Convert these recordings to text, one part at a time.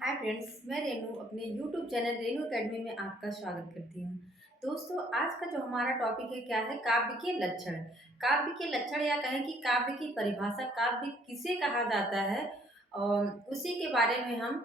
Hi friends, मैं रेनू अपने YouTube channel Renu academy में आपका स्वागत करती हूँ। दोस्तों, आज का जो हमारा टॉपिक है क्या है, काव्य के लक्षण। काव्य के लक्षण या कहें कि काव्य की परिभाषा, काव्य किसे कहा जाता है, और उसी के बारे में हम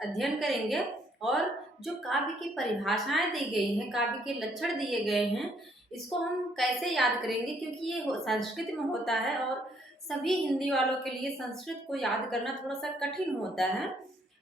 अध्ययन करेंगे। और जो काव्य की परिभाषाएं दी गई हैं, काव्य के लक्षण दिए गए हैं, इसको हम कैसे याद करेंगे, क्योंकि ये संस्कृत में होता है और सभी हिंदी वालों के लिए संस्कृत को याद करना थोड़ा सा कठिन होता है।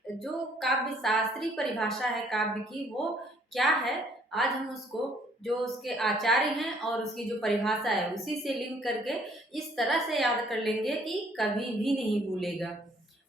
जो काव्य शास्त्रीय परिभाषा है काव्य की, वो क्या है, आज हम उसको, जो उसके आचार्य हैं और उसकी जो परिभाषा है उसी से लिंक करके इस तरह से याद कर लेंगे कि कभी भी नहीं भूलेगा।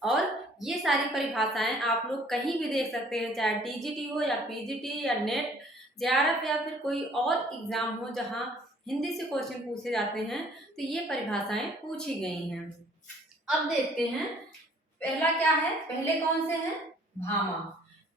और ये सारी परिभाषाएं आप लोग कहीं भी देख सकते हैं, चाहे टीजीटी हो या पीजीटी या नेट, जेआरएफ या फिर कोई और एग्जाम हो जहां हिंदी से क्वेश्चन पूछे जाते हैं, तो ये परिभाषाएं पूछी गई हैं। अब देखते हैं पहला क्या है, पहले कौन से हैं, भामा।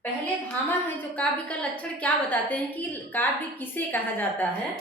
पहले भामा है जो काव्य का लक्षण क्या बताते हैं कि काव्य किसे कहा जाता है।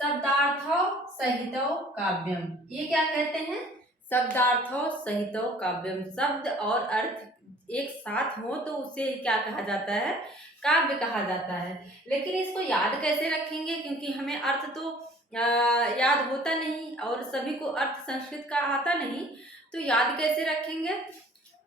शब्दार्थो सहितो काव्यम, ये क्या कहते हैं, शब्दार्थो सहितो काव्यम। शब्द और अर्थ एक साथ हो तो उसे क्या कहा जाता है, काव्य कहा जाता है। लेकिन इसको याद कैसे रखेंगे, क्योंकि हमें अर्थ तो याद होता नहीं और सभी को अर्थ संस्कृत का आता नहीं, तो याद कैसे रखेंगे।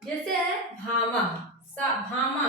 जैसे है भामा, भामा,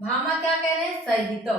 भामा क्या कह रहे हैं, सहितो।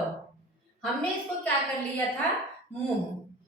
हमने इसको क्या कर लिया था, मुंह।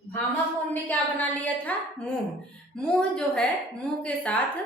भामा को हमने क्या बना लिया था, मुंह। मुंह जो है, मुंह के साथ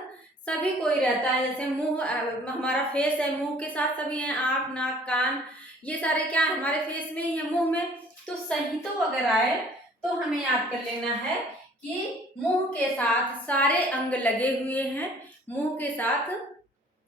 सभी कोई रहता है। जैसे मुंह हमारा फेस है, मुंह के साथ सभी हैं, आंख नाक कान, ये सारे क्या है, हमारे फेस में ही है, मुंह में। तो सहितो अगर आए तो हमें याद कर लेना है कि मुंह के साथ सारे अंग लगे हुए हैं। मुंह के साथ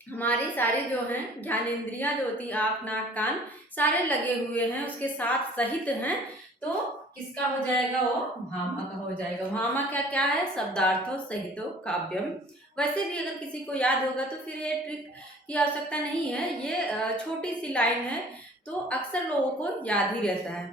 हमारी सारी जो हैं ज्ञानेंद्रियां जो होती, आंख नाक कान सारे लगे हुए हैं, उसके साथ सहित हैं, तो किसका हो जाएगा, वो भामा का हो जाएगा। भामा क्या क्या है, शब्दार्थो सहितो काव्यम। वैसे भी अगर किसी को याद होगा तो फिर ये ट्रिक की आवश्यकता नहीं है, ये छोटी सी लाइन है तो अक्सर लोगों को याद ही रहता है।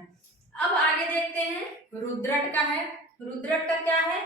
अब आगे देखते हैं, रुद्रट का है। रुद्रट का क्या है,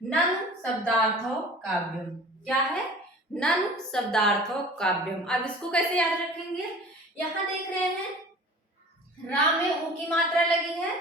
नन शब्दार्थो काव्यम। क्या है, नन शब्दार्थो काव्यम। अब इसको कैसे याद रखेंगे, यहाँ देख रहे हैं रा में ऊ की मात्रा लगी है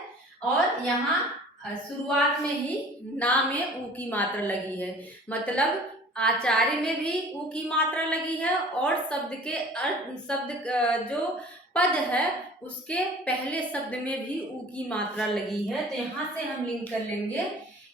और यहाँ शुरुआत में ही ना में ऊ की मात्रा लगी है। मतलब आचार्य में भी ऊ की मात्रा लगी है और शब्द के अर्थ, शब्द जो पद है उसके पहले शब्द में भी ऊ की मात्रा लगी है। तो यहाँ से हम लिंक कर लेंगे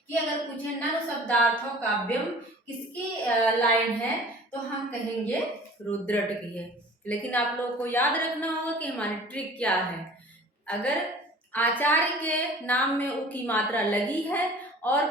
कि अगर पूछे नन शब्दार्थो काव्यम किसकी लाइन है, तो हम कहेंगे रुद्रट की है। लेकिन आप लोगों को याद रखना होगा कि हमारी ट्रिक क्या है। अगर आचार्य के नाम में ऊ की मात्रा लगी है और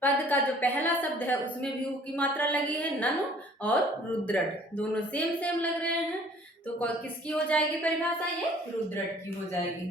पद का जो पहला शब्द है उसमें भी ऊ की मात्रा लगी है, ननु और रुद्रट दोनों सेम सेम लग रहे हैं, तो किसकी हो जाएगी परिभाषा, ये रुद्रट की हो जाएगी।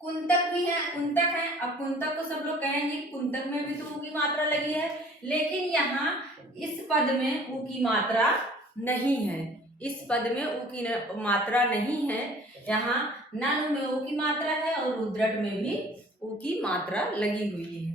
कुंतक भी है, कुंतक है। अब कुंतक को सब लोग कहेंगे कुंतक में भी तो ऊ की मात्रा लगी है, लेकिन यहाँ इस पद में ऊ की मात्रा नहीं है। इस पद में ऊ की मात्रा नहीं है। यहाँ नन में ऊ की मात्रा है और रुद्रट में भी ऊ की मात्रा लगी हुई है।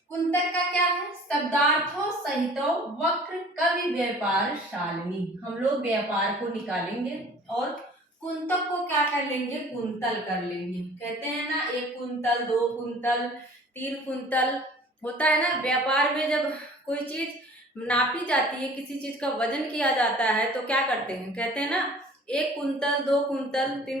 कुंतक का क्या है, शब्दार्थों सहितो वक्र कवि व्यापार शालिनी। हम लोग व्यापार को निकालेंगे और कुंतक को क्या कर लेंगे, कुंतल कर लेंगे। कहते हैं ना, एक कुंतल, दो कुंतल, तीन कुंतल होता है ना। व्यापार में जब कोई चीज नापी जाती है, किसी चीज का वजन किया जाता है, तो क्या करते हैं, कहते हैं ना एक कुंतल, दो कुंतल, तीन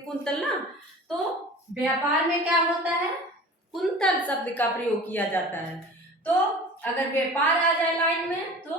कुंतल ना। तो व्यापार में क्या होता है, कुंतल शब्द का प्रयोग किया जाता है। तो अगर व्यापार आ जाए लाइन में तो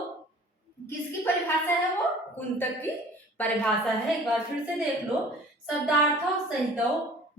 किसकी परिभाषा है, वो कुंतक की परिभाषा है। एक बार फिर से देख लो, शब्दार्थों सहितो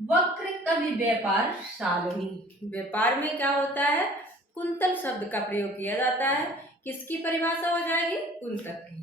वक्र कवि व्यापार शालिनी। व्यापार में क्या होता है, कुंतल शब्द का प्रयोग किया जाता है। किसकी परिभाषा हो जाएगी, कुंतक की।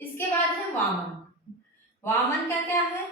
इसके बाद है वामन। वामन का क्या है,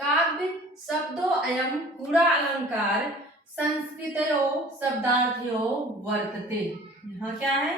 काव्य शब्दो अयम पूरा अलंकार संस्कृतयो शब्दार्थयो वर्तते। यहाँ क्या है,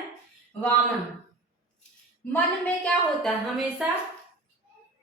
वामन। मन में क्या होता है, हमेशा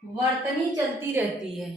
वर्तनी चलती रहती है।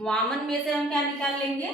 वामन में से हम क्या निकाल लेंगे,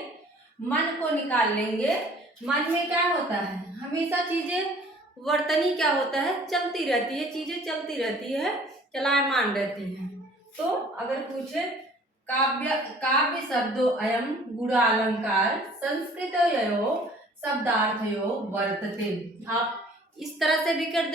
मन को निकाल लेंगे। मन में क्या होता है, हमेशा चीजें वर्तनी क्या होता है, चलती रहती है, चीजें चलती रहती है। चलायमान रहती हैं। तो अगर पूछे काव्य काव्य शब्दो अयम गुणालंकार संस्कृतयो शब्दार्थयो वर्तते। आप इस तरह से भी कर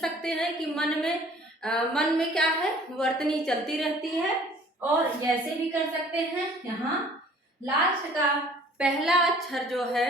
सकते हैं कि मन में क्या है, वर्तनी चलती रहती है। और ऐसे भी कर सकते हैं, यहाँ लास्ट का पहला अक्षर जो है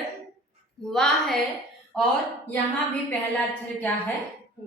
वाह है, और यहाँ भी पहला अक्षर क्या है,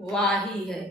वाह ही है।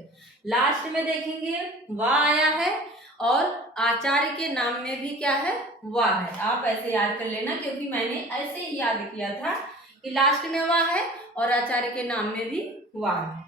लास्ट में देखेंगे वाह आया है, और आचार्य के नाम में भी क्या है, वाह है। आप ऐसे याद कर लेना, क्योंकि मैंने ऐसे ही याद किया था कि लास्ट में वाह है और आचार्य के नाम में भी वाह है।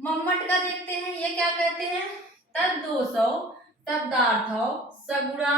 मम्मट का देखते हैं, ये क्या कहते हैं, तद्दोषौ शब्दार्थौ सगुणा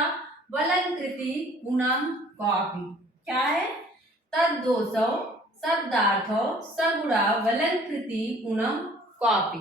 वलंकृति गुणः क्वापि। क्या है, तद्दोषौ शब्दार्थौ सगुणा वलंकृति गुणः क्वापि।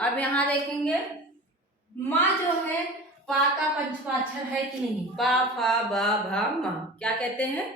अब यहाँ देखेंगे माँ जो है, पा का पंचमाक्षर है कि नहीं, पा फा बा भा मा। क्या कहते हैं,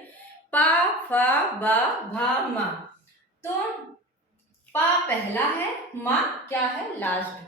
पा फा बा भा मा। तो पा पहला है, माँ क्या है लास्ट,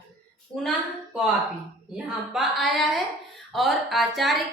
पुनः क्वापि। यहाँ पा आया है, और आचार्य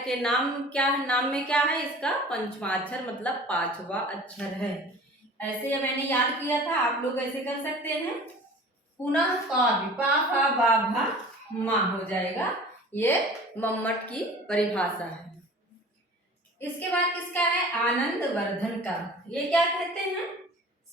के नाम क्या है, नाम में क्या है, इसका पंचमाक्षर मतलब पांचवा अक्षर है। ऐसे मैंने याद किया था, आप लोग ऐसे कर सकते हैं। पुनः क्वापि, पा फा बा भा मा हो जाएगा। ये मम्मट की परिभाषा है। इसके बाद किसका है, आनंद वर्धन का। ये क्या कहते हैं,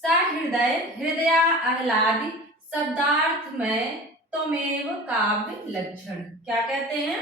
सहृदय हृदय आह्लादि शब्दार्थ में त्वमेव काव्य लक्षण। क्या कहते हैं,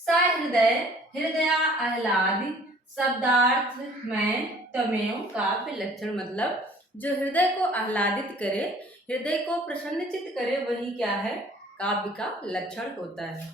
सहृदय हृदय आह्लादि शब्दार्थ में त्वमेव काव्य लक्षण, मतलब जो हृदय को आह्लादित करे, हृदय को प्रसन्नचित करे, वही क्या है, काव्य का लक्षण होता है।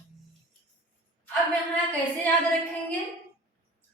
अब यहाँ कैसे याद रखेंगे,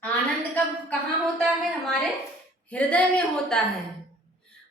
आनंद कब कहाँ होता है, हमारे हृदय में होता है।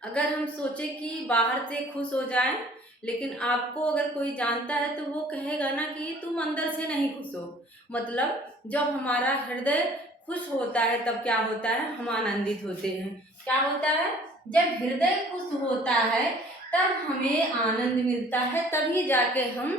अगर हम सोचे कि बाहर से खुश हो जाएं, लेकिन आपको अगर कोई जानता है तो वो कहेगा ना कि तुम अंदर से नहीं खुश हो। मतलब जब हमारा हृदय खुश होता है तब क्या होता है, हम आनंदित होते हैं। क्या होता है, जब हृदय खुश होता है तब हमें आनंद मिलता है, तभी जाके हम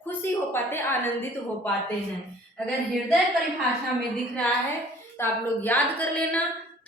खुशी हो पाते, आनंदित हो पाते हैं। अगर हृदय परिभाषा में दिख रहा है तो आप लोग याद कर लेना,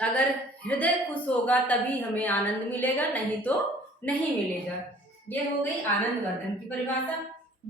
अगर हृदय खुश होगा तभी हमें आनंद मिलेगा, नहीं तो नहीं मिलेगा। ये हो गई आनंद वर्धन की परिभाषा।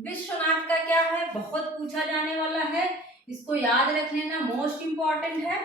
विश्वनाथ का क्या है, बहुत पूछा जाने वाला है, इसको याद रख लेना, मोस्ट इम्पॉर्टेंट है।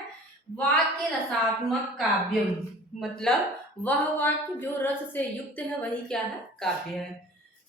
वाक्य रसात्मक काव्यम, मतलब वह वाक्य जो रस से युक्त है वही क्या है, काव्य है।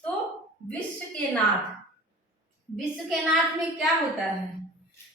तो विश्व के नाथ में क्या होता है,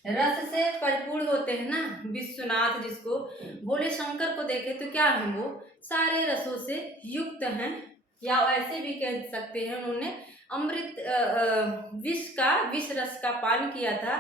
रस से परिपूर्ण होते हैं ना विश्वनाथ। जिसको भोले शंकर को देखे तो क्या है, वो सारे रसों से युक्त हैं, या ऐसे भी कह सकते हैं उन्होंने अमृत विष रस का पान किया था।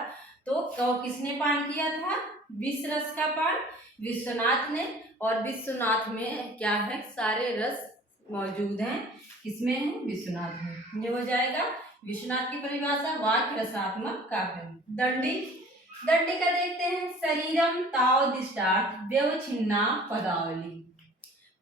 तो किसने पान किया था, विष रस का पान विश्वनाथ ने। और विश्वनाथ में क्या है, सारे रस मौजूद हैं, किसमें है, विश्वनाथ में। ये हो जाएगा विश्वनाथ की परिभाषा, वाक्य रसात्मक काव्य। दंडी का देखते हैं, शरीरम तावदिष्टार्थ व्यवच्छिन्ना पदावली।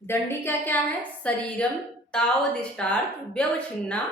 दंडी का क्या है, शरीरम तावदिष्टार्थ व्यवच्छिन्ना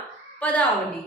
पदावली।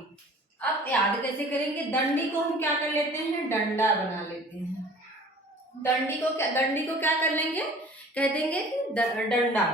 अब याद कैसे करेंगे, दंडी को हम क्या कर लेते हैं, डंडा बना लेते हैं। दंडी को क्या कर लेंगे, कह देंगे कि डंडा।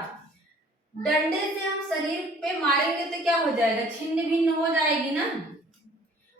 डंडे से हम शरीर पे मारेंगे तो क्या हो जाएगा, छिन्न भिन्न हो जाएगी ना।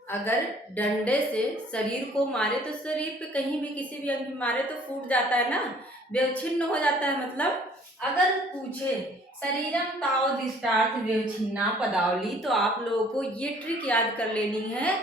अगर डंडे से शरीर को मारे तो शरीर पे कहीं भी किसी भी अंग में मारे तो फूट जाता है ना, व्यवच्छिन्न हो जाता है। मतलब अगर पूछे शरीरम तावदिष्टार्थ व्यवच्छिन्ना पदावली, तो आप लोगों को ये ट्रिक याद कर लेनी है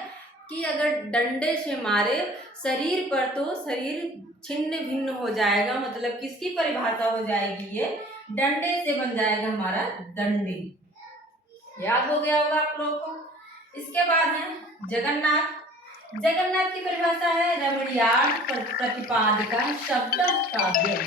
कि अगर डंडे से मारे शरीर पर तो शरीर छिन्न भिन्न हो जाएगा। मतलब किसकी परिभाषा हो जाएगी, ये डंडे से बन जाएगा हमारा दंडी। याद हो गया होगा आप लोगों को। इसके बाद है जगन्नाथ की परिभाषा है, रमणीयात प्रतिपादका शब्द काव्यम।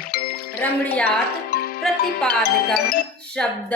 रमणीयात प्रतिपादका शब्द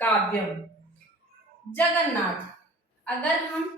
काव्यम। जगन्नाथ, अगर हम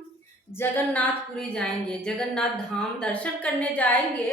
जगन्नाथपुरी जाएंगे, जगन्नाथ धाम दर्शन करने जाएंगे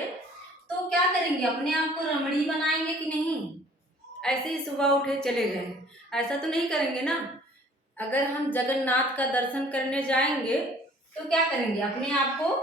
तो क्या करेंगे, अपने आप को रमणी बनाएंगे कि नहीं। ऐसे ही सुबह उठे चले गए, ऐसा तो नहीं करेंगे ना। अगर हम जगन्नाथ का दर्शन करने जाएंगे तो क्या करेंगे, अपने आप को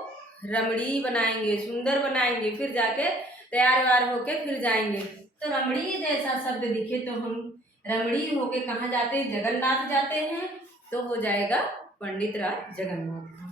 रमणीय बनाएंगे, सुंदर बनाएंगे, फिर जाके तैयार व्यार होके फिर जाएंगे। तो रमणीय जैसा शब्द दिखे तो हम रमणीय होके कहाँ जाते हैं, जगन्नाथ जाते हैं, तो हो जाएगा पंडित राज जगन्नाथ का।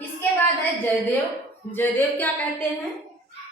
इसके बाद है जयदेव। जयदेव क्या कहते हैं,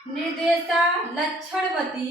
निर्देशा लक्षणवती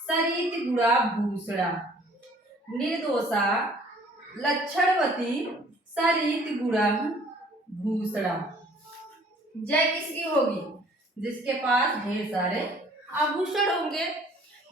सरित गुड़ा भूषणा। निर्दोषा लक्षणवती सरित गुड़ा भूषणा। जय किसकी होगी, जिसके पास ढेर सारे आभूषण होंगे,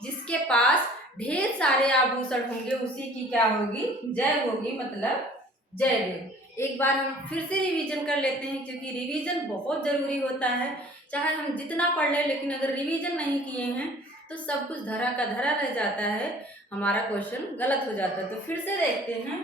जिसके पास ढेर सारे आभूषण होंगे उसी की क्या होगी, जय होगी, मतलब जयदेव। एक बार हम फिर से रिवीजन कर लेते हैं, क्योंकि रिवीजन बहुत जरूरी होता है। चाहे हम जितना पढ़ लें, लेकिन अगर रिवीजन नहीं किए हैं तो सब कुछ धरा का धरा रह जाता है, हमारा क्वेश्चन गलत हो जाता है। तो फिर से देखते हैं।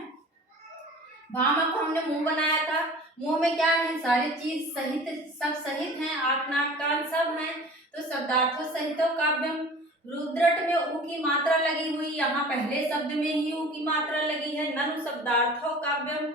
भामा को हमने मुंह बनाया था, मुंह में क्या है, सारी चीज सहित, सब सहित हैं, आंख नाक कान सब हैं, तो शब्दार्थो सहितो काव्यम। रुद्रट में ऊ की मात्रा लगी हुई, यहाँ पहले शब्द में ही ऊ की मात्रा लगी है, ननु शब्दार्थो काव्यम।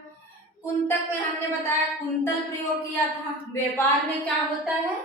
कुंतक में हमने बताया कुंतल प्रयोग किया था। व्यापार में क्या होता है,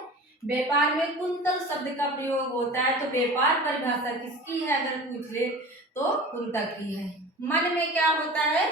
व्यापार में कुंतल शब्द का प्रयोग होता है, तो व्यापार परिभाषा किसकी है अगर पूछ ले तो कुंतक की है। मन में क्या होता है,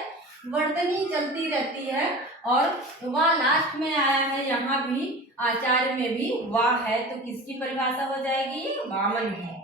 वर्तनी चलती रहती है, और वह लास्ट में आया है, यहाँ भी आचार्य में भी वाह है, तो किसकी परिभाषा हो जाएगी, वामन की।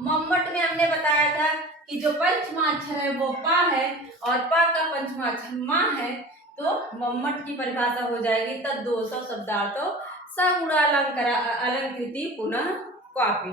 मम्मट में हमने बताया था कि जो पंचमाक्षर है वो पा है, और पा का पंचमाक्षर माँ है, तो मम्मट की परिभाषा हो जाएगी तद दोष शब्दार्थो सगुणालंकार अलंकृति पुनः क्वापि।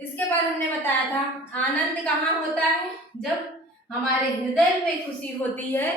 इसके बाद हमने बताया था आनंद कहाँ होता है, जब हमारे हृदय में खुशी होती है,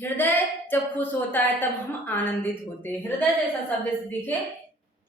हृदय जब खुश होता है तब हम आनंदित होते हैं। हृदय जैसा शब्द से दिखे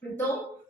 तो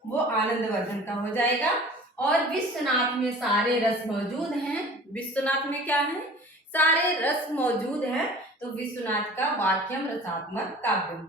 वो आनंदवर्धन का हो जाएगा। और विश्वनाथ में सारे रस मौजूद हैं, विश्वनाथ में क्या है, सारे रस मौजूद हैं, तो विश्वनाथ का वाक्यम रसात्मक काव्यम।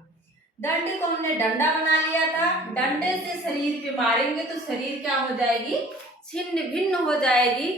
दंड को हमने डंडा बना लिया था, डंडे से शरीर पे मारेंगे तो शरीर क्या हो जाएगी, छिन्न भिन्न हो जाएगी,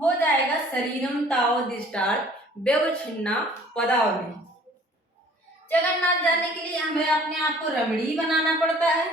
हो जाएगा शरीरम ताओ दिष्टार्थ व्यवच्छिन्ना पदावली। जगन्नाथ जाने के लिए हमें अपने आप को रमणीय बनाना पड़ता है।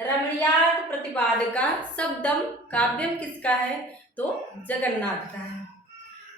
रमणीयार्थ प्रतिपादका शब्दम काव्यम किसका है, तो जगन्नाथ का है।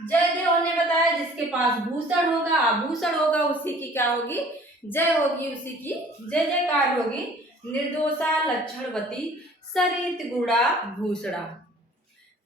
जयदेव ने बताया जिसके पास भूषण होगा, आभूषण होगा, उसी की क्या होगी, जय होगी, उसी की जय जयकार होगी। निर्दोषा लक्षणवती सरित गुड़ा भूषणा।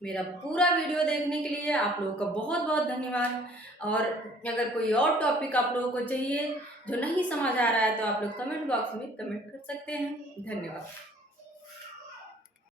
मेरा पूरा वीडियो देखने के लिए आप लोगों का बहुत बहुत धन्यवाद। और अगर कोई और टॉपिक आप लोगों को चाहिए जो नहीं समझ आ रहा है तो आप लोग कमेंट बॉक्स में कमेंट कर सकते हैं। धन्यवाद।